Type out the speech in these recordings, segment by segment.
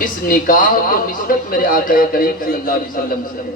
اس نکاح کو نسبت میرے آقا کریم صلی اللہ علیہ وسلم سے ہے۔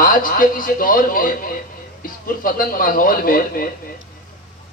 آج کے اس دور میں، اس پرفتن ماحول میں،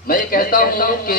میں یہ کہتا ہوں کہ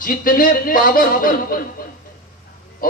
جتنے پاورفل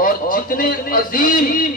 اور جتنے عظیم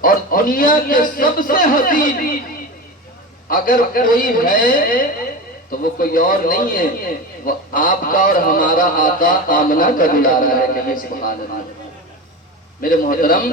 اور دنیا کے سب سے حسین اگر کوئی ہے تو وہ کوئی اور نہیں ہے، وہ آپ کا اور ہمارا آقا آمنہ کا دلارا ہے کہ یہ سبحان اللہ۔ میرے محترم،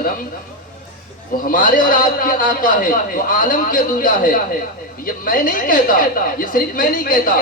وہ ہمارے اور آپ کے آقا ہے، وہ عالم کے دولہ ہے۔ یہ میں نہیں کہتا، یہ صرف میں نہیں کہتا،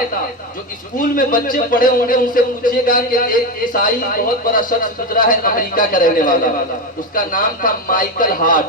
جو اسکول میں بچے پڑھے ہوں گے ان سے پوچھئے گا کہ ایک عیسائی بہت بڑا شخص گزرا ہے امریکہ کا رہنے والا، اس کا نام تھا مائیکل ہارٹ،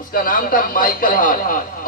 اس کا نام تھا مائیکل ہارٹ،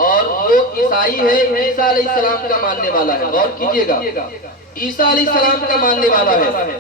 اور وہ عیسائی ہے، عیسیٰ علیہ السلام کا ماننے والا ہے۔ غور کیجئے گا، عیسیٰ علیہ السلام کا ماننے والا ہے،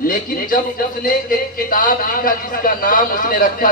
لیکن جب اس نے ایک کتاب لکھا جس کا نام اس نے رکھا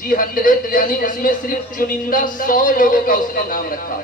D100 یعنی اس میں صرف چنندہ 100 لوگوں کا اس نے نام رکھا۔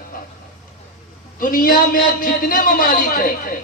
دنیا میں جتنے ممالک ہیں،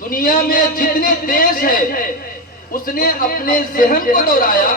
دنیا میں جتنے دیش ہیں، اس نے اپنے ذہن کو دوڑایا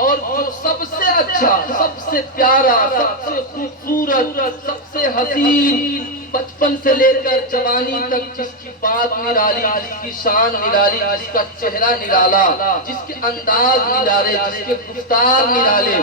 اور جو سب سے اچھا، سب سے پیارا، سب سے خوبصورت، سب سے حسین، بچپن سے لے کر جوانی تک جس کی بات نرالی، جس کی شان نرالی، جس کا چہرہ نرالا، جس کے انداز نرالے، جس کے گفتار نرالے،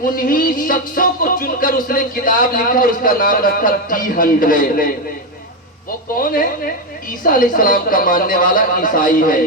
انہی شخصوں کو چن کر اس نے کتاب لکھا اور اس کا نام رکھا D100۔ وہ کون ہے؟ عیسیٰ علیہ السلام کا ماننے والا عیسائی ہے،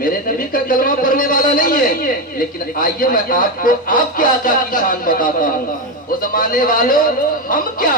میرے نبی کا کلمہ پڑھنے والا نہیں ہے۔ لیکن آئیے میں آپ کو آپ کے آقا کی شان بتاتا ہوں۔ وہ زمانے والوں، ہم کیا؟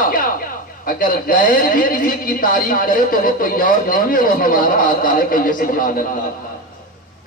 اگر غیر بھی کسی کی تعریف کرے تو وہ کوئی اور نہیں ہے، وہ ہمارا آقا ہے کہ یہ سبحان اللہ۔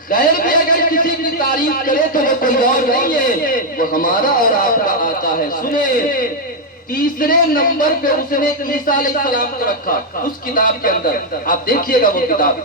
غیر بھی اگر کسی کی تعریف کرے تو وہ کوئی اور نہیں ہے، وہ ہمارا اور آپ کا آقا ہے۔ سنیں، تیسرے نمبر پہ اس نے عیسیٰ علیہ السلام کو رکھا اس کتاب کے اندر، آپ دیکھئے گا وہ کتاب،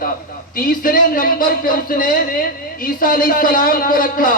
تیسرے نمبر پہ اس نے عیسیٰ علیہ السلام کو رکھا،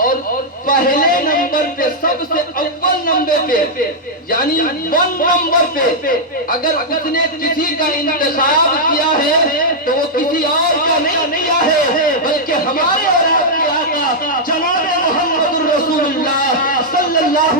اور پہلے نمبر پہ، سب سے اول نمبر پہ، یعنی 1 نمبر پہ اگر اس نے کسی کا انتخاب کیا ہے تو وہ کسی اور کا نہیں کیا ہے، بلکہ ہمارے اور آپ کے آقا جناب محمد الرسول اللہ صلی اللہ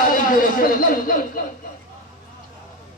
علیہ وسلم۔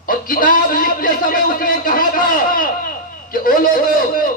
اور کتاب لکھتے سمے اس نے کہا تھا کہ او لوگوں،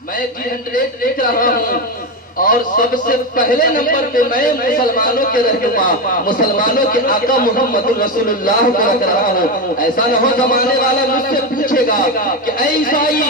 میں D100 دیکھ رہا ہوں اور سب سے پہلے نمبر پہ میں مسلمانوں کے رہنما، مسلمانوں کے آقا محمد رسول اللہ کو رکھ رہا ہوں۔ ایسا نہ ہو زمانے والا مجھ سے پوچھے گا کہ اے عیسائی،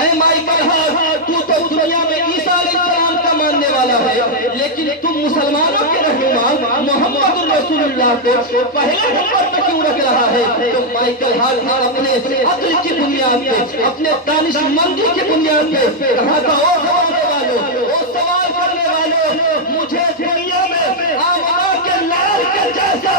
اے مائیکل ہارٹ، تو دنیا میں عیسیٰ علیہ السلام کا ماننے والا ہے، لیکن تم مسلمانوں کے رہنما محمد رسول اللہ کو پہلے نمبر پہ کیوں رکھ رہا ہے؟ تو مائیکل ہارٹ اپنے عقل کی بنیاد پہ، اپنے دانش مندی کی بنیاد پہ کہا تھا، او ہمارے والوں، او سوال کرنے والوں، مجھے دنیا میں آمنہ کے لال کے جیسا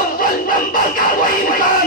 اول نمبر کا کوئی انسان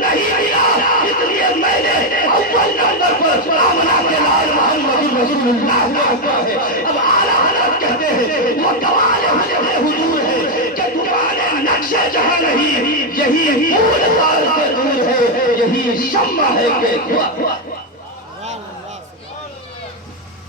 نہیں ملا، اس لیے میں نے اول نمبر پر آمنہ کے لال محمد رسول اللہ کو رکھا ہے۔ اب اعلیٰ حضرت کہتے ہیں وہ کمال حضور ہے کہ تمہارے نقش جہاں نہیں، یہی پور سال سے دور ہے، یہی شمع ہے کہ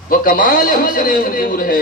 وہ کمال حسن حضور ہے،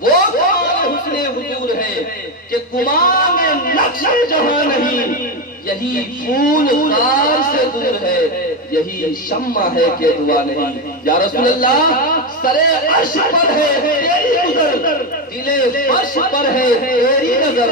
وہ کمال حسن حضور ہے کہ گمان نقش جہاں نہیں، یہی پھول خار سے دور ہے، یہی شمع ہے کہ دعا نہیں۔ یا رسول اللہ، سرے عرش پر ہے تیری نظر، دل فرش پر ہے تیری نظر،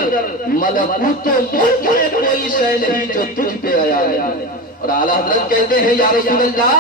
ملکوت و ملک میں کوئی شے نہیں جو تجھ پہ آیا ہے۔ اور اعلیٰ حضرت کہتے ہیں یا رسول اللہ،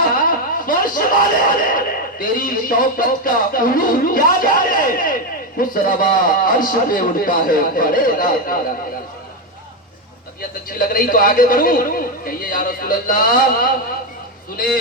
فرش والے تیری شوکت کا علو کیا جانے، اس روا عرش پہ اڑتا ہے پڑے رات۔ طبیعت اچھی لگ رہی تو آگے بڑھوں، کہیے یا رسول اللہ، سنیں،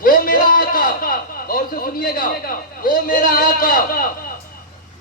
وہ میرا آقا، غور سے سنیے گا، وہ میرا آقا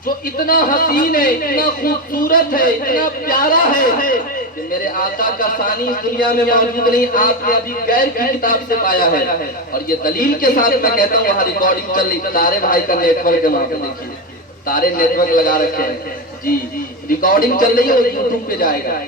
جو اتنا حسین ہے، اتنا خوبصورت ہے، اتنا پیارا ہے کہ میرے آقا کا ثانی اس دنیا میں موجود نہیں، آپ نے ابھی غیر کی کتاب سے پایا ہے۔ اور یہ دلیل کے ساتھ میں کہتا ہوں، وہاں ریکارڈنگ چل رہی، تارے بھائی کا نیٹ ورک ہے، وہاں پہ دیکھیے تارے نیٹ ورک لگا رکھے ہیں جی، ریکارڈنگ چل رہی ہے اور یوٹیوب پہ جائے گا۔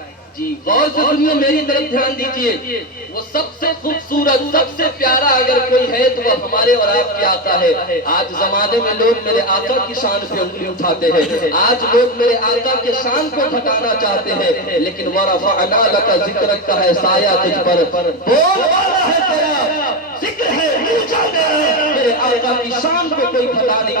جی غور سے سنیے، میری طرف دھیان دیجیے. وہ سب سے خوبصورت، سب سے پیارا اگر کوئی ہے تو وہ ہمارے اور آپ کے آقا ہے. آج زمانے میں لوگ میرے آقا کی شان پہ انگلی اٹھاتے ہیں، آج لوگ میرے آقا کے شان کو ٹھکانا چاہتے ہیں، لیکن وَرَفَعْنَا لَكَ ذِكْرَكَ کا ہے سایہ تجھ پر، بول والا ہے تیرا، ذکر ہے اونچا تیرا، میرے آقا کی شان کو کوئی ٹھکا نہیں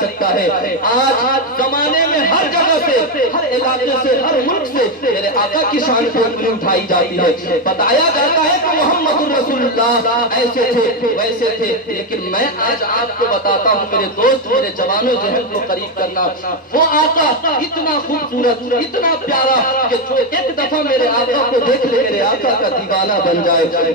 سکتا ہے. آج زمانے میں ہر جگہ سے، ہر علاقے سے، ہر ملک سے میرے آقا کی شان پہ انگلی اٹھائی جاتی ہے. بتایا جاتا ہے کہ محمد الرسول اللہ ایسے تھے ویسے تھے، لیکن میں آج آپ کو بتاتا ہوں میرے دوست، میرے جوانوں، ذہن کو قریب کرنا، وہ آقا اتنا خوبصورت، اتنا پیارا کہ جو ایک دفعہ میرے آقا کو دیکھ لے میرے آقا کا دیوانہ بن جائے،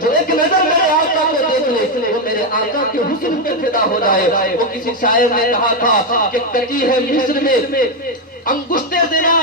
جو ایک نظر میرے آقا کو دیکھ لے وہ میرے آقا کے حسن پہ فدا ہو جائے. وہ کسی شاعر نے کہا تھا کہ کٹی ہے مصر میں انگشت زنا،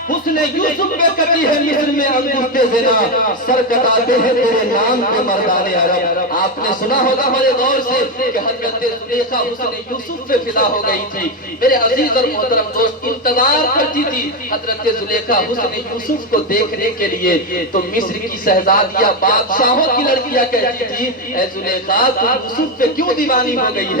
حسن یوسف پہ کٹی ہے مصر میں انگشت زنا، سر کٹاتے ہیں تیرے نام پہ مردان عرب. آپ نے سنا ہوگا بڑے غور سے کہ حضرت زلیخا حسن یوسف پہ فدا ہو گئی تھی. میرے عزیز اور محترم دوست، انتظار کرتی تھی حضرت زلیخا حسن یوسف کو دیکھنے کے لیے. تو مصر کی شہزادیاں، بادشاہوں کی لڑکیاں کہتی تھی، اے زلیخا تم یوسف پہ کیوں دیوانی ہو گئی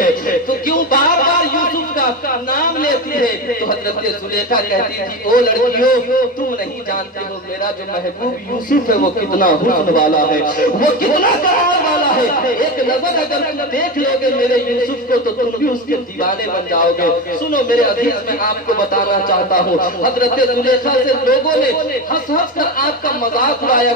ہے، تو کیوں بار بار یوسف کا نام لیتی ہے. تو حضرت زلیخا کہتی تھی، او لڑکیوں تم نہیں جانتے ہو میرا جو محبوب یوسف ہے وہ کتنا حسن والا ہے، وہ کتنا کمال والا ہے. ایک نظر اگر تم دیکھ لو گے میرے یوسف کو تو تم بھی اس کے دیوانے بن جاؤ گے. سنو میرے عزیز، میں آپ کو بتانا چاہتا ہوں، حضرت زلیخا سے لوگوں نے ہنس ہنس کر آپ کا مذاق اڑایا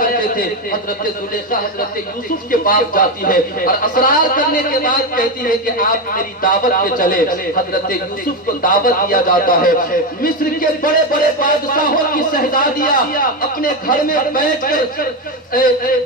کرتے تھے. حضرت زلیخا حضرت یوسف کے پاس جاتی ہے اور اسرار کرنے کے بعد کہتی ہے کہ آپ میری دعوت پہ چلے. حضرت یوسف کو دعوت دیا جاتا ہے. مصر کے بڑے بڑے بادشاہوں کی شہزادیاں اپنے گھر میں بیٹھ کر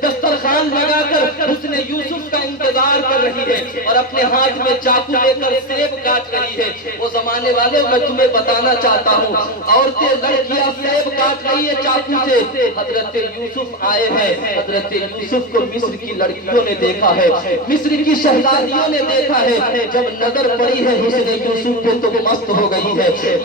دسترخوان لگا کر حسن یوسف کا انتظار کر رہی ہے اور اپنے ہاتھ میں چاقو لے کر سیب کاٹ رہی ہے. وہ زمانے والے میں تمہیں بتانا چاہتا ہوں، عورتیں لڑکیاں سیب کاٹ رہی ہے چاقو سے. حضرت یوسف آئے ہیں، حضرت یوسف کو مصر کی لڑکیوں نے دیکھا ہے، مصر کی شہزادیوں نے دیکھا ہے. جب نظر پڑی ہے حسن یوسف پہ تو مست ہو گئی ہے،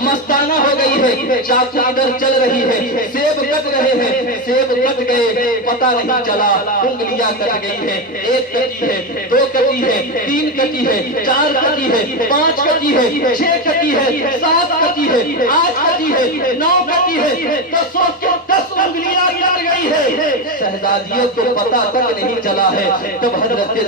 مستانہ ہو گئی ہے. چاقو ادھر چل رہی ہے، سیب کٹ رہے ہیں، سیب کٹ گئے پتہ نہیں چلا، انگلیاں کٹ گئی ہے. ایک کٹی ہے، دو کٹی ہے، تین کٹی ہے، چار کٹی ہے، پانچ کٹی ہے، چھ کٹی ہے، سات کٹی ہے، آٹھ کٹی ہے، نو کٹی ہے، تو سوچ کے 10 انگلیاں کٹ گئی ہے. شہزادیوں کو پتہ تک نہیں چلا ہے. تب حضرت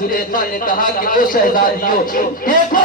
زلیخا نے کہا کہ او شہزادیوں دیکھو،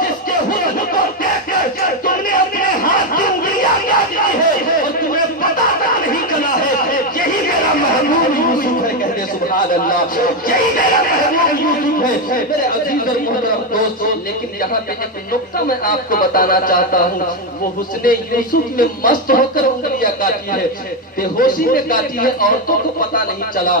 جس کے حسن کو دیکھ کر تم نے اپنے ہاتھ کی انگلیاں کاٹ دی ہے اور تمہیں پتہ تک نہیں چلا ہے، یہی میرا محبوب یوسف ہے. کہتے سبحان اللہ، یہی میرا محبوب یوسف ہے. میرے عزیز اور محترم دوست، لیکن یہاں پہ ایک نکتہ میں آپ کو بتانا چاہتا ہوں. وہ حسن یوسف میں مست ہو کر انگلیاں کاٹی ہے، بے ہوشی میں کاٹی ہے، عورتوں کو پتہ نہیں چلا.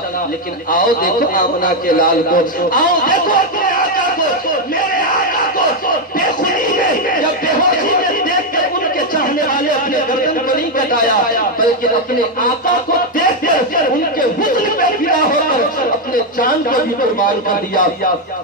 لیکن آؤ دیکھو آمنہ کے لال کو، آؤ دیکھو اپنے آقا کو، میرے آقا کو بے خودی میں یا بے ہوشی میں دیکھ کر ان کے چاہنے والے اپنے گردن کو نہیں کٹایا، بلکہ اپنے آقا کو دیکھ کر ان کے حسن پہ فدا ہو کر اپنے جان کو بھی قربان کر دیا،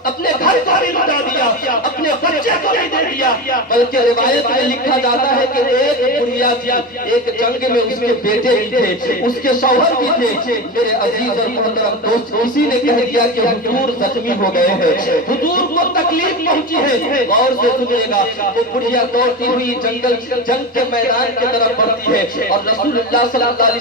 اپنے گھر کو بھی لٹا دیا، اپنے بچے کو بھی دے دیا. بلکہ روایت میں لکھا جاتا ہے کہ ایک بڑھیا تھی، ایک جنگ میں اس کے بیٹے بھی تھے، اس کے شوہر بھی تھے. میرے عزیز اور محترم دوست، کسی نے کہہ دیا کہ حضور زخمی ہو گئے ہیں، حضور کو تکلیف پہنچی ہے. غور سے سنیے گا، وہ بڑھیا دوڑتی ہوئی جنگ کے میدان کی طرف بڑھتی ہے اور رسول اللہ صلی اللہ علیہ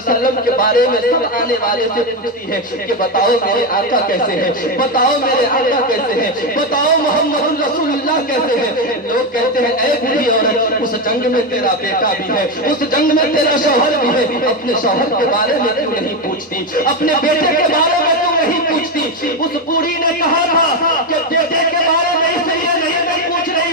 وسلم کے بارے میں سب آنے والے سے پوچھتی ہے کہ بتاؤ میرے آقا کیسے ہیں، بتاؤ میرے آقا کیسے ہیں، بتاؤ محمد رسول اللہ کیسے ہیں. لوگ کہتے ہیں اے بڑھی عورت، اس جنگ میں تیرا بیٹا بھی ہے، اس جنگ میں تیرا شوہر بھی ہے، اپنے شوہر کے بارے میں کیوں نہیں پوچھتی، اپنے بیٹے کے بارے میں کیوں نہیں پوچھتی. اس بوڑھی نے کہا تھا کہ بیٹے کے بارے میں اس لیے نہیں پوچھ رہی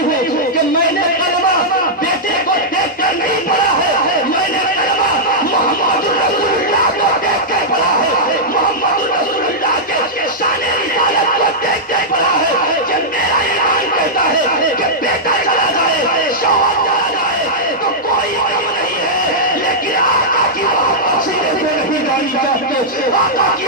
ہوں کہ میں نے کلمہ بیٹے کو دیکھ کر نہیں پڑھا ہے، میں نے کلمہ محمد رسول اللہ کو دیکھ کر پڑھا ہے، محمد رسول اللہ کے شان رسالت کو دیکھ کر پڑھا ہے. کہ میرا ایمان کہتا ہے کہ بیٹا چلا جائے، شوہر چلا جائے تو کوئی غم نہیں ہے، لیکن آقا کی محبت سینے سے نہیں جانی چاہیے، آقا کی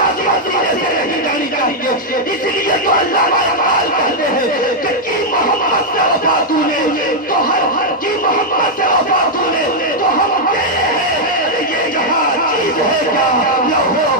عظمت سینے سے نہیں جانی چاہیے. اس لیے تو اللہ اقبال کہتے ہیں کہ کی محمد سے وفا تو نے تو ہر کی محمد سے وفا تو نے تو ہم تیرے ہیں. یہ جہاں چیز ہے کیا لوہو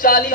40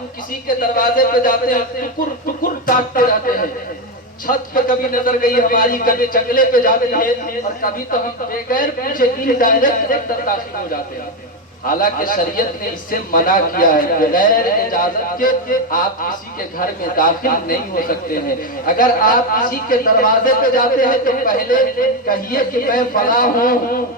ہم کسی کے دروازے پہ جاتے ہیں ٹکر ٹکر تاکتے جاتے ہیں، چھت پہ کبھی نظر گئی ہماری، کبھی جنگلے پہ جاتی ہے، اور کبھی تو ہم بغیر پوچھے ڈائریکٹ اندر داخل ہو جاتے ہیں۔ حالانکہ شریعت نے اس سے منع کیا ہے، بغیر اجازت کے آپ کسی کے گھر میں داخل نہیں ہو سکتے ہیں۔ اگر آپ کسی کے دروازے پہ جاتے ہیں تو پہلے کہیے کہ میں فلاں ہوں،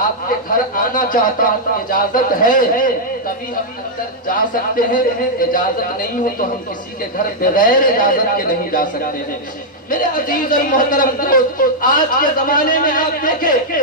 آپ کے گھر آنا چاہتا ہوں، اجازت ہے تبھی ہم اندر جا سکتے ہیں، اجازت نہیں ہو تو ہم کسی کے گھر بغیر اجازت کے نہیں جا سکتے ہیں۔ میرے عزیز اور محترم دوست، آج کے زمانے میں آپ دیکھیں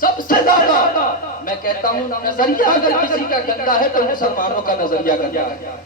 سب سے زیادہ میں کہتا ہوں نظریہ اگر کسی کا گندا ہے تو مسلمانوں کا نظریہ گندا ہے۔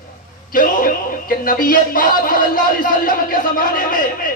کیوں کہ نبی پاک صلی اللہ علیہ وسلم کے زمانے میں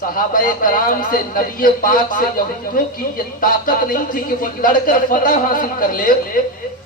صحابہ کرام سے، نبی پاک سے یہودیوں کی یہ طاقت نہیں تھی کہ وہ لڑ کر فتح حاصل کر لے۔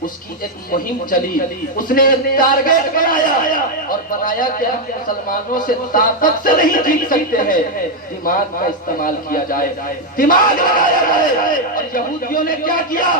اس کی ایک مہم چلی، اس نے ایک ٹارگیٹ بنایا اور بنایا کہ ہم مسلمانوں سے طاقت سے نہیں جیت سکتے ہیں، دماغ کا استعمال کیا جائے، دماغ لگایا جائے۔ اور یہودیوں نے کیا کیا؟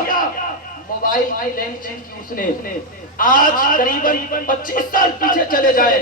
موبائل کی لانچنگ کی اس نے۔ آج قریباً 25 سال پیچھے چلے جائے،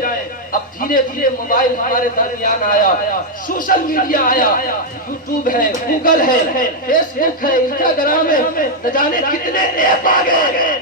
اب دھیرے دھیرے موبائل ہمارے درمیان آیا، سوشل میڈیا آیا، یوٹیوب ہے، گوگل ہے، فیس بک ہے، انسٹاگرام ہے، نہ جانے کتنے ایپ آ گئے۔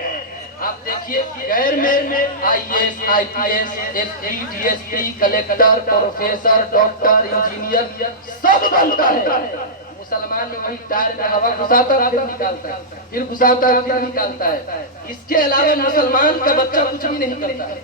آپ دیکھیے غیر میں IAS, IPS, SP, DSP, collector, professor, doctor, engineer سب بنتا ہے۔ مسلمان میں وہی ٹائر میں ہوا گھساتا ہے، پھر نکالتا ہے، پھر گھساتا ہے، پھر نکالتا ہے۔ اس کے علاوہ مسلمان کا بچہ کچھ بھی نہیں کرتا ہے۔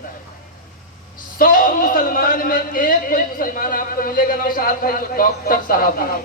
100 مسلمان میں ایک کوئی مسلمان آپ کو ملے گا نوشاد بھائی جو ڈاکٹر صاحب ہے،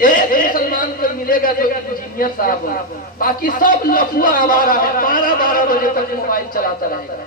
ایک مسلمان کو ملے گا جو انجینئر صاحب ہے، باقی سب لفوا آوارہ ہے، 12 بجے تک موبائل چلاتا رہے گا۔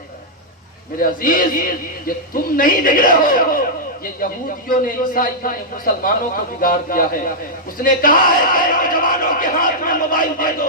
میرے عزیز، یہ تم نہیں بگڑے ہو، یہ یہودیوں نے، عیسائیوں نے مسلمانوں کو بگاڑ دیا ہے۔ اس نے کہا ہے کہ نوجوانوں کے ہاتھ میں موبائل دے دو،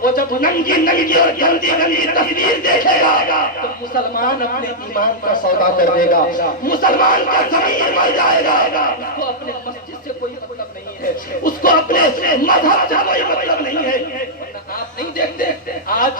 وہ جب ننگی اور گندی تصویر دیکھے گا تو مسلمان اپنے ایمان کا سودا کر دے گا، مسلمان کا ضمیر مر جائے گا۔ اس کو اپنے مسجد سے کوئی مطلب نہیں ہے، اس کو اپنے مذہب سے کوئی مطلب نہیں ہے۔ آپ نہیں دیکھتے آج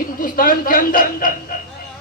ہندوستان کے اندر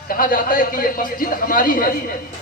کہا جاتا ہے کہ یہ مسجد ہماری ہے،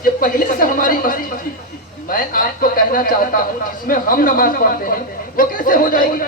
یہ پہلے سے ہماری مسجد تھی۔ میں آپ کو کہنا چاہتا ہوں جس میں ہم نماز پڑھتے ہیں وہ کیسے ہو جائے گی؟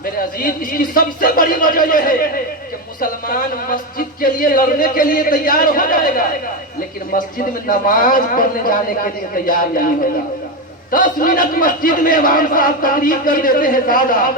میرے عزیز، اس کی سب سے بڑی وجہ یہ ہے کہ مسلمان مسجد کے لیے لڑنے کے لیے تیار ہو جائے گا لیکن مسجد میں نماز پڑھنے جانے کے لیے تیار نہیں ہوگا۔ 10 منٹ مسجد میں امام صاحب تقریر کر دیتے ہیں زیادہ،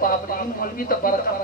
پابرین مولوی تو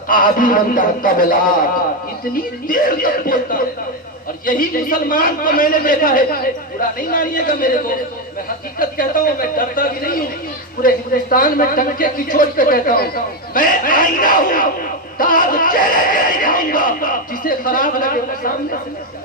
آدھی بنتا قبلات، اتنی دیر تک بولتا ہے۔ اور یہی مسلمان کو میں نے دیکھا ہے، برا نہیں مانیے گا میرے دوست، میں حقیقت کہتا ہوں، میں ڈرتا بھی نہیں ہوں، پورے ہندوستان میں ڈنکے کی چوٹ پہ کہتا ہوں، میں آئینہ ہوں، داغ چہرے پہ دکھاؤں گا، جسے خراب لگے وہ سامنے سے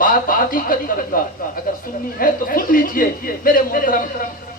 بات حقیقت کروں گا۔ اگر سننی ہے تو سن لیجئے میرے محترم،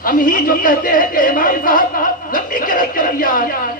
ہم ہی جو کہتے ہیں کہ امام صاحب لمبی قرات کر دیا،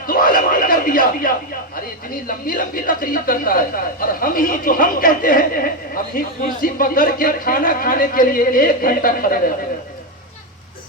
دعا لمبی کر دیا، ارے اتنی لمبی لمبی تقریر کرتا ہے، اور ہم ہی جو ہم کہتے ہیں، ہم ہی کرسی پکڑ کے کھانا کھانے کے لیے 1 گھنٹہ کھڑے رہتے ہیں،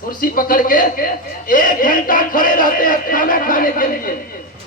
کرسی پکڑ کے 1 گھنٹہ کھڑے رہتے ہیں کھانا کھانے کے لیے۔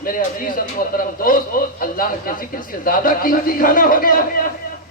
میرے عزیز اور محترم دوست، اللہ کے ذکر سے زیادہ قیمتی کھانا ہو گیا،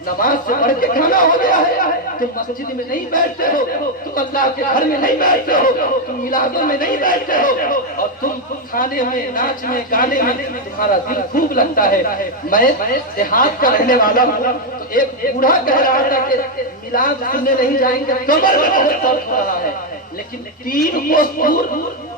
نماز سے بڑھ کے کھانا ہو گیا ہے۔ تم مسجد میں نہیں بیٹھتے ہو، تم اللہ کے گھر میں نہیں بیٹھتے ہو، تم میلادوں میں نہیں بیٹھتے ہو، اور تم کھانے میں، ناچ میں، گانے میں تمہارا دل خوب لگتا ہے۔ میں دیہات کا رہنے والا ہوں، تو ایک بوڑھا کہہ رہا تھا کہ میلاد سننے نہیں جائیں گے، کمر میں بہت درد ہو رہا ہے، لیکن 3 کوس دور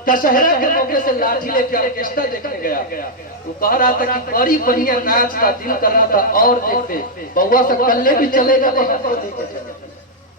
دشہرا کے موقع سے لاٹھی لے کے آرکیسٹرا دیکھنے گیا۔ وہ کہہ رہا تھا کہ بڑی بڑھیا ناچ کا دل کر رہا تھا، اور دیکھتے بہوا سے کلے بھی چلے گا تو ہم کو لے کے چلے گا۔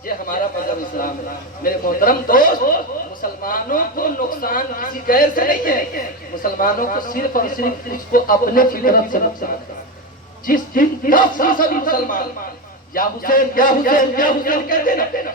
یہ ہمارا مذہب اسلام ہے۔ میرے محترم دوست، مسلمانوں کو نقصان کسی غیر سے نہیں ہے، مسلمانوں کو صرف اور صرف اس کو اپنے فطرت سے نقصان ہے۔ جس دن 10% مسلمان یا حسین یا حسین یا حسین کہتے ہیں نا،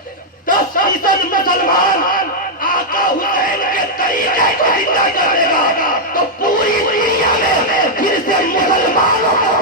10% مسلمان آقا حسین کے طریقے کو زندہ کر دے گا تو پوری دنیا میں پھر سے مسلمانوں کو،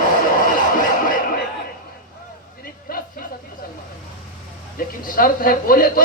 لیکن شرط ہے، بولے تو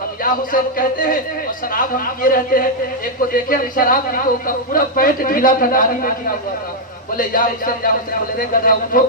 ہم یا حسین کہتے ہیں اور شراب ہم پیے رہتے ہیں. ایک کو دیکھے ہم شراب پی تو پورا پیٹ ڈھیلا تھا, ناری میں گرا ہوا تھا. بولے یا حسین یا حسین, بولے رے گدھا اٹھو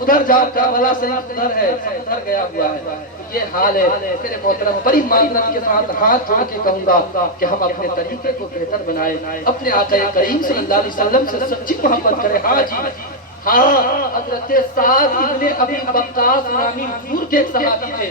ادھر جاؤ, کربلا شریف ادھر ہے, ادھر گیا ہوا ہے. یہ حال ہے میرے محترم. بڑی معذرت کے ساتھ ہاتھ جوڑ کے کہوں گا کہ ہم اپنے طریقے کو بہتر بنائیں, اپنے آقا کریم صلی اللہ علیہ وسلم سے سچی محبت کریں. ہاں جی ہاں, حضرت سعد ابن ابی وقاص نامی حضور کے ایک صحابی تھے.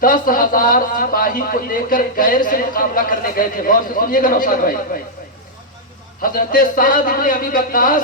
10,000 سپاہی کو لے کر غیر سے مقابلہ کرنے گئے تھے. غور سے سنیے گا نوشاد بھائی. حضرت سعد ابن ابی وقاص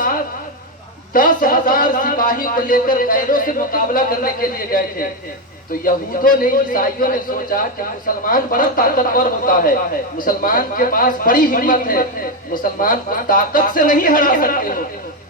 10,000 سپاہی کو لے کر غیروں سے مقابلہ کرنے کے لیے گئے تھے. تو یہودوں نے, عیسائیوں نے سوچا کہ مسلمان بڑا طاقتور ہوتا ہے, مسلمان کے پاس بڑی ہمت ہے, مسلمان کو طاقت سے نہیں ہرا سکتے ہو.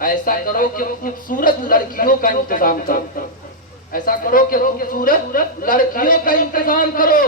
ایسا کرو کہ خوبصورت لڑکیوں کا انتظام کرو, ایسا کرو کہ خوبصورت لڑکیوں کا انتظام کرو.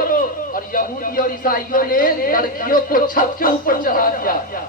اور یہودی اور عیسائیوں نے لڑکیوں کو چھت کے اوپر چڑھا دیا.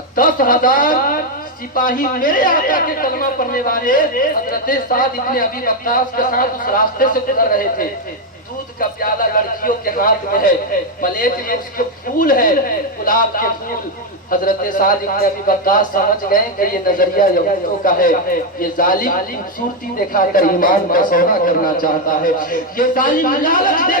10,000 سپاہی میرے آقا کے کلمہ پڑھنے والے حضرت سعد ابن ابی وقاص کے ساتھ اس راستے سے گزر رہے تھے. دودھ کا پیالہ لڑکیوں کے ہاتھ میں ہے, پلیٹ میں اس کے پھول ہے, گلاب کے پھول. حضرت سعد ابن ابی وقاص سمجھ گئے کہ یہ نظریہ یہودیوں کا ہے, یہ ظالم خوبصورتی دکھا کر ایمان کا سودا کرنا چاہتا ہے, یہ ظالم لالچ دے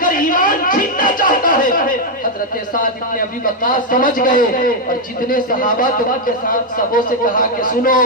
کر ایمان چھیننا چاہتا ہے. حضرت سعد ابن ابی وقاص سمجھ گئے اور جتنے صحابہ تھے ان کے ساتھ سبوں سے کہا کہ سنو,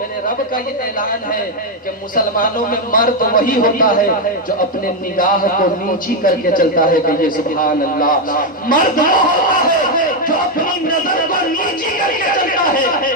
میرے رب کا یہ اعلان ہے کہ مسلمانوں میں مرد وہی ہوتا ہے جو اپنے نگاہ کو نیچی کر کے چلتا ہے. کہ یہ سبحان اللہ, مرد وہ ہوتا ہے جو اپنی نظر کو نیچی کر کے چلتا ہے.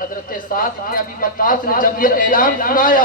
حضرت سعد ابن ابی وقاص نے جب یہ اعلان سنایا,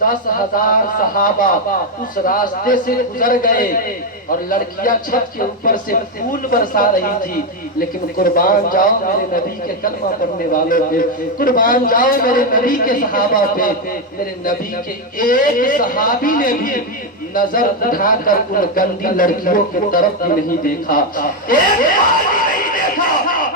10,000 صحابہ اس راستے سے گزر گئے اور لڑکیاں چھت کے اوپر سے پھول برسا رہی تھی. لیکن قربان جاؤ میرے نبی کے کلمہ پڑھنے والوں پہ, قربان جاؤ میرے نبی کے صحابہ پہ, میرے نبی کے ایک صحابی نے بھی نظر اٹھا کر ان گندی لڑکیوں کی طرف بھی نہیں دیکھا, ایک بار بھی نہیں دیکھا.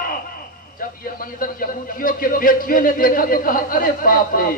جب یہ منظر یہودیوں کے بیٹیوں نے دیکھا تو کہا ارے باپ رے,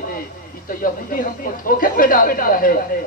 یہ تو یہودی ہم کو دھوکے پہ ڈال دیا ہے.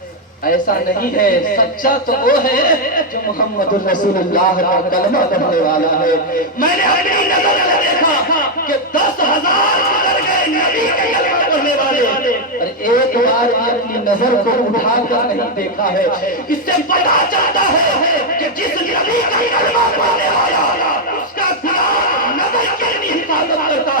ایسا نہیں ہے, سچا تو وہ ہے جو محمد الرسول اللہ کا کلمہ پڑھنے والا ہے. میں نے اپنی نظر سے دیکھا کہ 10,000 گزر گئے نبی کے کلمہ پڑھنے والے, اور ایک بار بھی اپنی نظر کو اٹھا کر نہیں دیکھا ہے. اس سے پتا چلتا ہے کہ جس نبی کا کلمہ پڑھنے والا اس کا گناہ نظر کی بھی حفاظت کرتا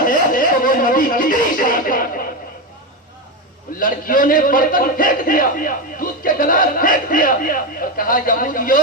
ہے تو وہ نبی کتنی شریف ہے. لڑکیوں نے برتن پھینک دیا, دودھ کے گلاس پھینک دیا اور کہا یہودیوں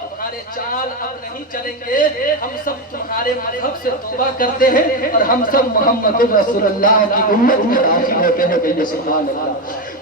تمہارے چال اب نہیں چلیں گے, ہم سب تمہارے مذہب سے توبہ کرتے ہیں اور ہم سب محمد رسول اللہ کی امت میں داخل ہوتے ہیں. کہ سبحان اللہ.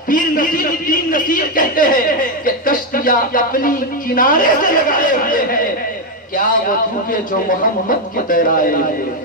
پیر نصیر الدین نصیر کہتے ہیں کہ کشتیاں اپنی کنارے سے لگائے ہوئے ہیں, کیا وہ دھوپے جو محمد کے تیرائے ہوئے ہیں,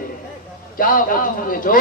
کیا وہ دھوپے جو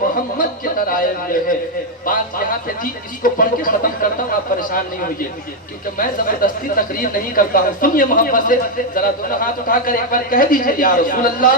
محمد کے تیرائے ہوئے ہیں. بات یہاں پہ تھی, اس کو پڑھ کے ختم کرتا ہوں, آپ پریشان نہیں ہوئیے کیونکہ میں زبردستی تقریر نہیں کرتا ہوں. سنیے محبت سے, ذرا دونوں ہاتھ اٹھا کر ایک بار کہہ دیجئے یا رسول اللہ.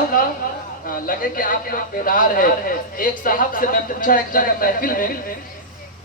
لگے کہ آپ لوگ بیدار ہے. ایک صاحب سے میں پوچھا ایک جگہ محفل میں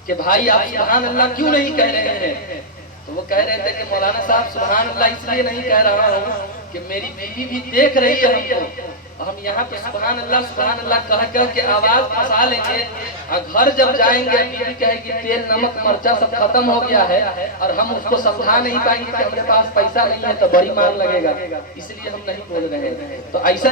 کہ بھائی آپ سبحان اللہ کیوں نہیں کہہ رہے ہیں, تو وہ کہہ رہے تھے کہ مولانا صاحب سبحان اللہ اس لیے نہیں کہہ رہا ہوں کہ میری بیوی بھی دیکھ رہی ہے ہم کو, ہم یہاں پہ سبحان اللہ کہہ کر کے آواز پھنسا لیں گے, اور گھر جب جائیں گے بیوی کہے گی تیل نمک مرچا سب ختم ہو گیا ہے, اور ہم اس کو سمجھا نہیں پائیں گے کہ ہمارے پاس پیسہ نہیں ہے تو بڑی مان لگے گا, اس لیے ہم نہیں بول رہے ہیں. تو ایسا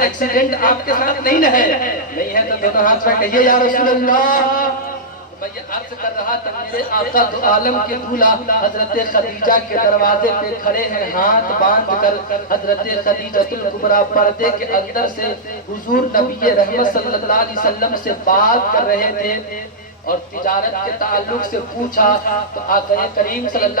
ایکسیڈنٹ آپ کے ساتھ نہیں ہے تو دونوں ہاتھ میں کہیے یا رسول اللہ. میں یہ عرض کر رہا تھا میرے آقا دو عالم کے دولہا حضرت خدیجہ کے دروازے پہ کھڑے ہیں, ہاتھ باندھ کر. حضرت خدیجہ الکبریٰ پردے کے اندر سے حضور نبی رحمت صلی اللہ علیہ وسلم سے بات کر رہے تھے اور تجارت کے تعلق سے پوچھا تو آقا کریم صلی اللہ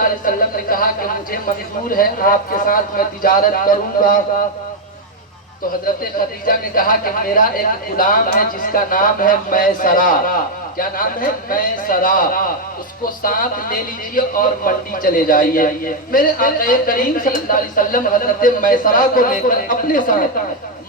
علیہ وسلم نے کہا کہ مجھے منظور ہے, آپ کے ساتھ میں تجارت کروں گا. تو حضرت خدیجہ نے کہا کہ میرا ایک غلام ہے جس کا نام ہے میسرہ. کیا نام ہے؟ میسرہ. اس کو ساتھ لے لیجئے اور منڈی چلے جائیے. میرے آقا کریم صلی اللہ علیہ وسلم حضرت میسرہ کو لے کر اپنے ساتھ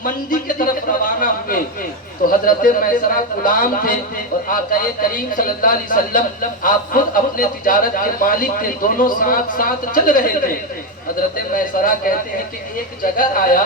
منڈی کے طرف روانہ ہوئے. تو حضرت میسرہ غلام تھے اور آقا کریم صلی اللہ علیہ وسلم آپ خود اپنے تجارت کے مالک تھے, دونوں ساتھ ساتھ چل رہے تھے. حضرت میسرہ کہتے ہیں کہ ایک جگہ آیا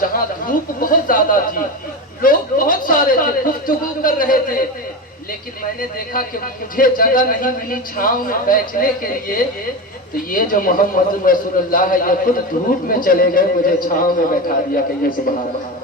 جہاں دھوپ بہت زیادہ تھی، لوگ بہت سارے تھے، گفتگو کر رہے تھے، لیکن میں نے دیکھا کہ مجھے جگہ نہیں ملی چھاؤں میں بیٹھنے کے لیے، تو یہ جو محمد رسول اللہ ہے یہ خود دھوپ میں چلے گئے، مجھے چھاؤں میں بیٹھا دیا کہ یہ سبحان اللہ،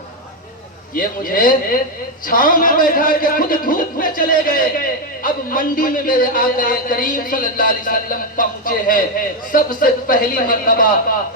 یہ مجھے چھاؤں میں بیٹھا کے خود دھوپ میں چلے گئے۔ اب منڈی میں میرے آقا کریم صلی اللہ علیہ وسلم پہنچے ہیں، سب سے پہلی مرتبہ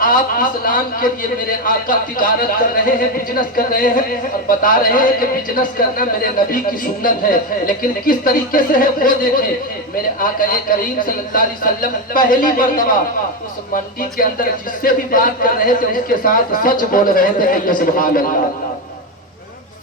آپ اسلام کے لیے میرے آقا تجارت کر رہے ہیں، بزنس کر رہے ہیں، اور بتا رہے ہیں کہ بزنس کرنا میرے نبی کی سنت ہے، لیکن کس طریقے سے ہے وہ دیکھیں۔ میرے آقا کریم صلی اللہ علیہ وسلم پہلی مرتبہ اس منڈی کے اندر جس سے بھی بات کر رہے تھے اس کے ساتھ سچ بول رہے تھے کہ سبحان اللہ،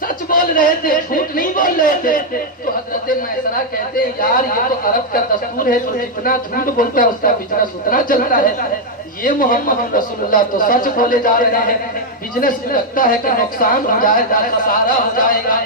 سچ بول رہے تھے، جھوٹ نہیں بول رہے تھے۔ تو حضرت میسرہ کہتے ہیں یار یہ تو عرب کا دستور ہے، جو جتنا جھوٹ بولتا ہے اس کا بزنس اتنا چلتا ہے، یہ محمد رسول اللہ تو سچ بولے جا رہے ہیں، بزنس میں لگتا ہے کہ نقصان ہو جائے گا، خسارہ ہو جائے گا۔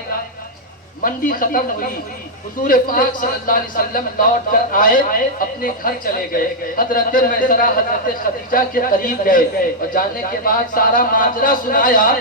منڈی ختم ہوئی، حضور پاک صلی اللہ علیہ وسلم لوٹ کر آئے، اپنے گھر چلے گئے۔ حضرت میسرہ حضرت خدیجہ کے قریب گئے اور جانے کے بعد سارا ماجرا سنایا۔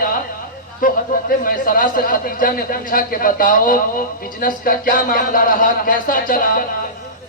تو حضرت میسرہ سے خدیجہ نے پوچھا کہ بتاؤ بزنس کا کیا معاملہ رہا، کیسا چلا؟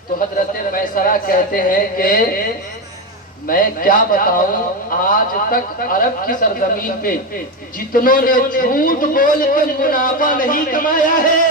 تو حضرت میسرہ کہتے ہیں کہ میں کیا بتاؤں، آج تک عرب کی سرزمین پہ جتنوں نے جھوٹ بول کے منافع نہیں کمایا ہے،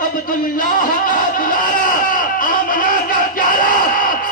عبداللہ کا دلارا، آمنہ کا پیارا،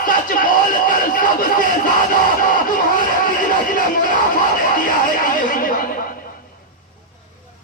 سچ بول کر سب سے زیادہ تمہارے بزنس میں منافع دیا ہے۔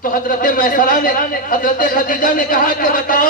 تو حضرت میسرہ نے، حضرت خدیجہ نے کہا کہ بتاؤ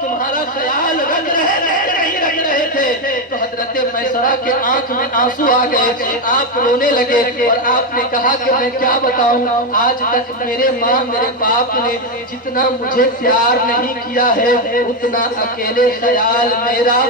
تمہارا خیال رکھ رہے تھے نہیں رکھ رہے تھے؟ تو حضرت میسرہ کے آنکھ میں آنسو آ گئے، آپ رونے لگے اور آپ نے کہا کہ میں کیا بتاؤں، آج تک میرے ماں میرے باپ نے جتنا مجھے پیار نہیں کیا ہے اتنا اکیلے خیال میرا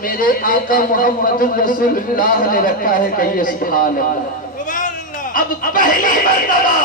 میرے آقا محمد رسول اللہ نے رکھا ہے، کہیے سبحان اللہ۔ اب پہلی مرتبہ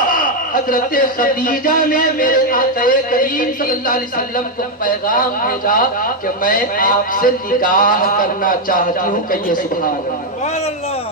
حضرت خدیجہ نے میرے آقا کریم صلی اللہ علیہ وسلم کو پیغام بھیجا کہ میں آپ سے نکاح کرنا چاہتی ہوں، کہیے سبحان اللہ۔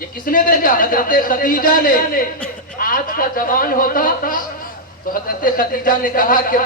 یہ کس نے بھیجا؟ حضرت خدیجہ نے۔ آج کا جوان ہوتا تو حضرت خدیجہ نے کہا کہ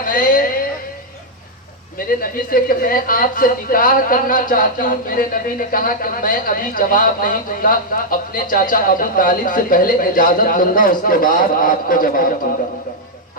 میرے نبی سے کہ میں آپ سے نکاح کرنا چاہتی ہوں، میرے نبی نے کہا کہ میں ابھی جواب نہیں دوں گا، اپنے چاچا ابو طالب سے پہلے اجازت لوں گا، اس کے بعد آپ کو جواب دوں گا۔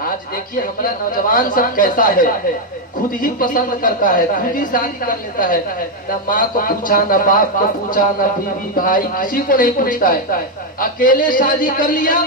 آج دیکھیے ہمارا نوجوان سب کیسا ہے، خود ہی پسند کرتا ہے، خود ہی شادی کر لیتا ہے، نہ ماں کو پوچھا، نہ باپ کو پوچھا، نہ بیوی بھائی کسی کو نہیں پوچھتا ہے، اکیلے شادی کر لیا،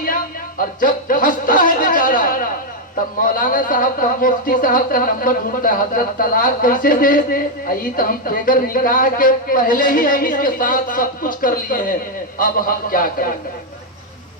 اور جب ہنستا ہے بیچارہ تب مولانا صاحب کا، مفتی صاحب کا نمبر ڈھونڈتا ہے، حضرت طلاق کیسے دے؟ آئی تو ہم بغیر نکاح کے پہلے ہی ہم اس کے ساتھ سب کچھ کر لیے ہیں، اب ہم کیا کریں؟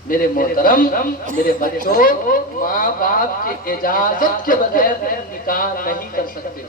میرے محترم، میرے بچوں، ماں باپ کی اجازت کے بغیر نکاح نہیں کر سکتے،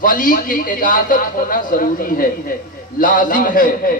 ولی کی اجازت ہونا ضروری ہے، لازم ہے۔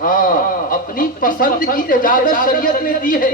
ہاں، اپنی پسند کی اجازت شریعت نے دی ہے،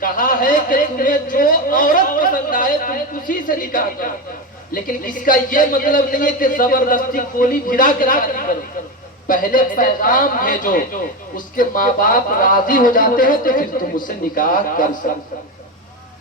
کہا ہے کہ تمہیں جو عورت پسند آئے تم اسی سے نکاح کرو، لیکن اس کا یہ مطلب نہیں ہے کہ زبردستی گولی پھرا کر شادی کرو، پہلے پیغام بھیجو، اس کے ماں باپ راضی ہو جاتے ہیں تو پھر تم اس سے نکاح کر سکتے۔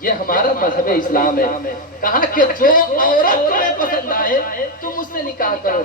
یہ ہمارا مذہب اسلام ہے، کہا کہ جو عورت تمہیں پسند آئے تم اس سے نکاح کرو،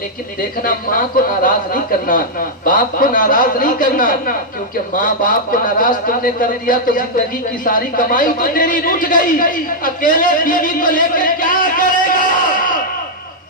لیکن دیکھنا ماں کو ناراض نہیں کرنا، باپ کو ناراض نہیں کرنا، کیونکہ ماں باپ کو ناراض تم نے کر دیا تو زندگی کی ساری کمائی تو تیری روٹ گئی، اکیلے بیوی کو لے کر کیا کرے گا؟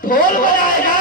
ڈھول بجائے گا،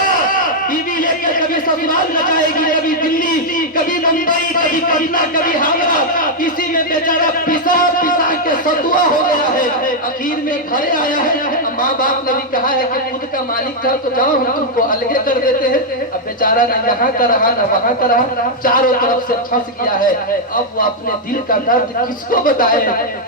بیوی لے کر کبھی سسرال نہ جائے گی، کبھی دلی، کبھی ممبئی، کبھی پٹنہ، کبھی ہاوڑہ، اسی میں بیچارہ پسا پسا کے ستوا ہو گیا ہے، اخیر میں گھر آیا ہے، ماں باپ نے بھی کہا ہے کہ خود کا مالک تھا تو جاؤ ہم تم کو الگے کر دیتے ہیں، اب بیچارہ نہ یہاں کا رہا نہ وہاں کا رہا، چاروں طرف سے پھنس گیا ہے، اب وہ اپنے دل کا درد کس کو بتائے،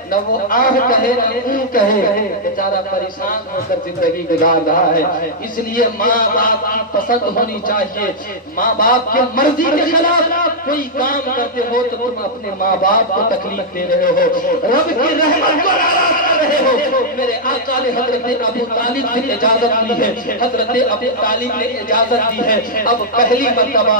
نہ وہ آہ کہے نہ اون کہے، بیچارہ پریشان ہو کر زندگی گزار رہا ہے۔ اس لیے ماں باپ کی پسند ہونی چاہیے، ماں باپ کی مرضی کے خلاف کوئی کام کرتے ہو تو تم اپنے ماں باپ کو تکلیف دے رہے ہو، رب کی رحمت کو ناراض کر رہے ہو۔ میرے آقا نے حضرت ابو طالب سے اجازت لی ہے، حضرت ابو طالب نے اجازت دی ہے۔ اب پہلی مرتبہ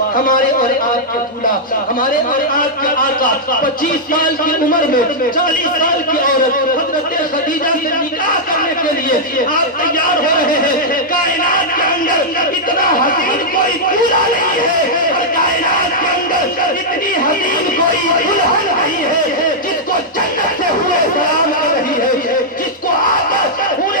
ہمارے اور آپ کے دولہا، ہمارے اور آپ کے آقا 25 سال کی عمر میں 40 سال کی عورت حضرت خدیجہ سے نکاح کرنے کے لیے آپ تیار ہو رہے ہیں۔ کائنات کے اندر اتنا حسین کوئی دولہا نہیں ہے، اور کائنات کے اندر اتنی حسین کوئی دلہن نہیں ہے جس کو جنت سے ہوئے سلام کر رہی ہے، جس کو آقا ہوئے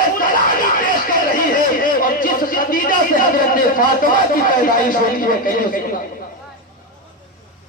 سلامی پیش کر رہی ہے، اور جس خدیجہ سے حضرت فاطمہ کی پیدائش ہوئی ہے۔ کہیں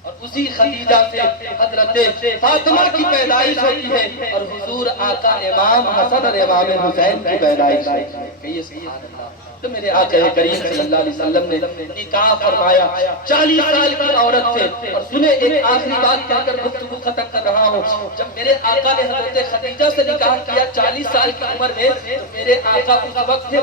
اور اسی خدیجہ سے حضرت فاطمہ کی پیدائش ہوتی ہے، اور حضور آقا امام حسن اور امام حسین کی پیدائش ہوتی ہے۔ کہیے سبحان اللہ۔ تو میرے آقا کریم صلی اللہ علیہ وسلم نے نکاح فرمایا 40 سال کی عورت سے۔ اور سنیں ایک آخری بات کہہ کر گفتگو ختم کر رہا ہوں، جب میرے آقا نے حضرت خدیجہ سے نکاح کیا 40 سال کی عمر میں، تو میرے آقا اس وقت تھے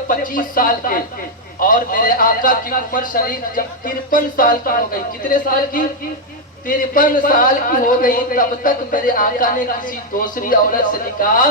25 سال کے، اور میرے آقا کی عمر شریف جب 53 سال کی ہو گئی۔ کتنے سال کی؟ 53 سال کی ہو گئی، تب تک میرے آقا نے کسی دوسری عورت سے نکاح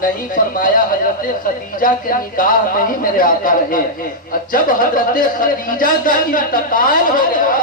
نہیں فرمایا۔ حضرت خدیجہ کے نکاح میں ہی میرے آقا رہے، اور جب حضرت خدیجہ کا انتقال ہو گیا،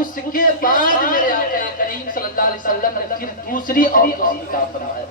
اس کے بعد میرے آقا کریم صلی اللہ علیہ وسلم نے پھر دوسری عورت سے نکاح فرمایا۔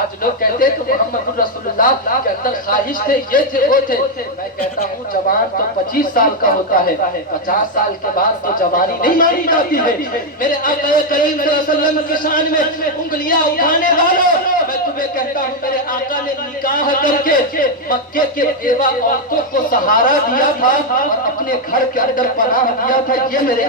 آج لوگ کہتے ہیں تو محمد رسول اللہ کے اندر خواہش تھے، یہ تھے وہ تھے۔ میں کہتا ہوں جوان تو 25 سال کا ہوتا ہے، 50 سال کے بعد تو جوانی نہیں مانی جاتی ہے۔ میرے آقا کریم صلی اللہ علیہ وسلم کی شان میں انگلیاں اٹھانے والوں، میں تمہیں کہتا ہوں میرے آقا نے نکاح کر کے مکے کے بیوہ عورتوں کو سہارا دیا تھا، اور اپنے گھر کے اندر پناہ دیا تھا۔ یہ میرے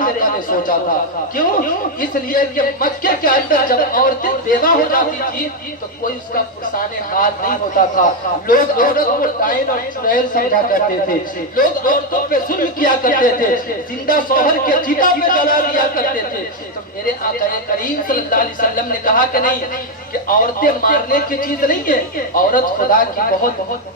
آقا نے سوچا تھا، کیوں؟ اس لیے کہ مکے کے اندر جب عورتیں بیوہ ہو جاتی تھی تو کوئی اس کا پرسان حال نہیں ہوتا تھا۔ لوگ عورت کو ڈائن اور چڑیل سمجھا کرتے تھے، لوگ عورتوں پہ ظلم کیا کرتے تھے، زندہ شوہر کے چتا پہ جلا دیا کرتے تھے۔ تو میرے آقا کریم صلی اللہ علیہ وسلم نے کہا کہ نہیں، کہ عورتیں مارنے کی چیز نہیں ہے، عورت خدا کی بہت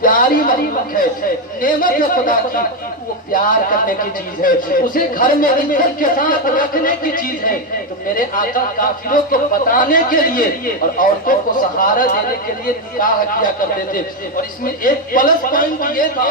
پیاری مخلوق ہے، نعمت ہے خدا کی، وہ پیار کرنے کی چیز ہے، اسے گھر میں عزت کے ساتھ رکھنے کی چیز ہے۔ تو میرے آقا کافروں کو بتانے کے لیے اور عورتوں کو سہارا دینے کے لیے نکاح کیا کرتے تھے۔ اور اس میں ایک پلس پوائنٹ یہ تھا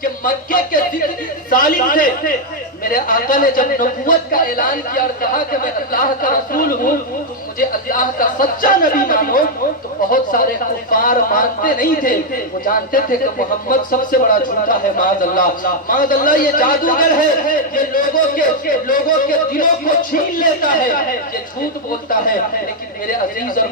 کہ مکے کے جتنے ظالم تھے، میرے آقا نے جب نبوت کا اعلان کیا اور کہا کہ میں اللہ کا رسول ہوں، تم مجھے اللہ کا سچا نبی مانو، تو بہت سارے کفار مانتے نہیں تھے۔ وہ جانتے تھے کہ محمد سب سے بڑا جھوٹا ہے، معاذ اللہ، معاذ اللہ، یہ جادوگر ہے، یہ لوگوں کے دلوں کو چھین لیتا ہے، یہ جھوٹ بولتا ہے۔ لیکن میرے عزیز اور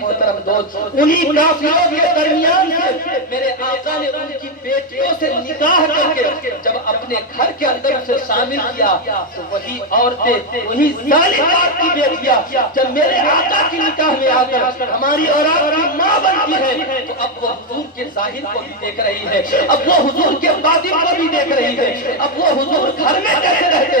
محترم دوست، انہی کافروں کے درمیان سے میرے آقا نے ان کی بیٹیوں سے نکاح کر کے جب اپنے گھر کے اندر اسے شامل کیا، تو وہی عورتیں، وہی ظالمات کی بیٹیاں جب میرے آقا کی نکاح میں آ کر ہماری اور آپ کی ماں بنتی ہے، تو اب وہ حضور کے ظاہر کو بھی دیکھ رہی ہے، اب وہ حضور کے باطن کو بھی دیکھ رہی ہے، اب وہ حضور گھر میں کیسے رہتے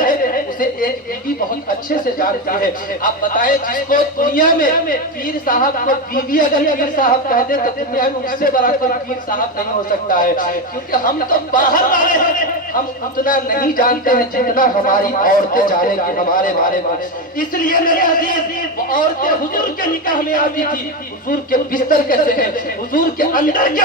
ہیں اسے ایک بیوی بہت اچھے سے جانتی ہے۔ آپ بتائیں، جس کو دنیا میں پیر صاحب کو بیوی اگر پیر صاحب کہہ دے تو دنیا میں اس سے بڑا کوئی پیر صاحب نہیں ہو سکتا ہے، کیونکہ ہم تو باہر والے ہیں، ہم اتنا نہیں جانتے ہیں جتنا ہماری عورتیں جانیں گی ہمارے بارے میں۔ اس لیے میرے عزیز، وہ عورتیں حضور کے نکاح میں آتی تھی، حضور کے بستر کیسے ہیں، حضور کے اندر کے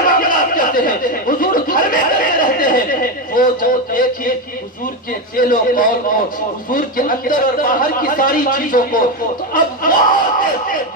معاملات کیسے ہیں، حضور گھر میں کیسے رہتے ہیں، وہ جب دیکھی حضور کے فعل و قول کو، حضور کے اندر اور باہر کی ساری چیزوں کو، تو اب وہ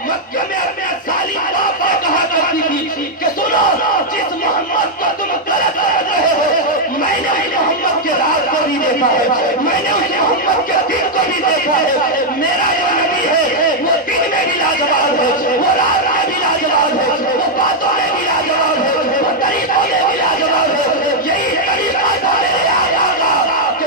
مکہ میں اپنے سالی پاپا کہا کرتی تھی کہ سنو، جس محمد کو تم غلط کر رہے ہو، میں نے محمد کے راز کو بھی دیکھا ہے، میں نے اس محمد کے دل کو بھی دیکھا ہے، میرا جو نبی ہے وہ دل میں بھی لاجواب ہے، وہ رات میں بھی لاجواب ہے، وہ باتوں میں بھی لاجواب ہے، وہ طریقوں میں بھی لاجواب ہے۔ یہی طریقہ تھا میرے آقا کا کہ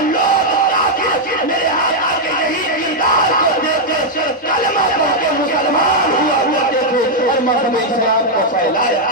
لوگ کافر میرے آقا کے یہی کردار کو دیکھ کے کلمہ پڑھ کے مسلمان ہوا کرتے تھے اور مذہب اسلام کو پھیلایا۔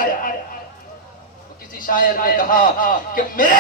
کسی شاعر نے کہا کہ میرے